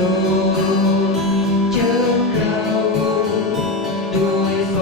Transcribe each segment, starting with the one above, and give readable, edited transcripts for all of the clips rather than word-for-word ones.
งเจิมเราด้วยไฟ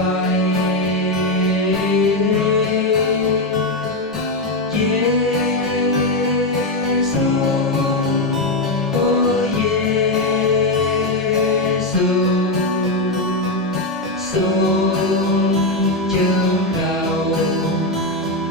เยซูโอ้เยซูทรงเจิมเรา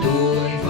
ด้วยไฟ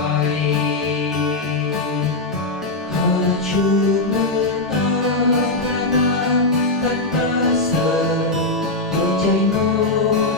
หาชูมือตาพระนามอันประเสริฐด้วยใจโม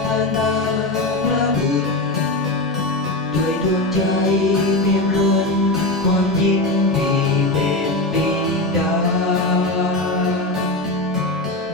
ทนาพระบุญด้วยดวงใจเปี่ยมล้นความยินดีเป็นบิดา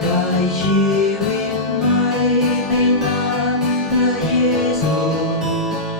ได้ชีวิตใหม่ในนามพระเยซู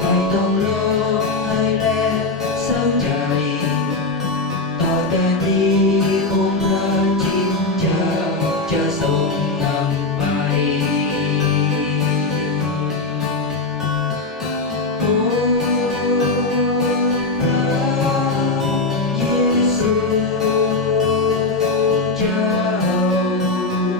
ไม่ต้องร้องไห้และเศร้าใจต่อแต่นี้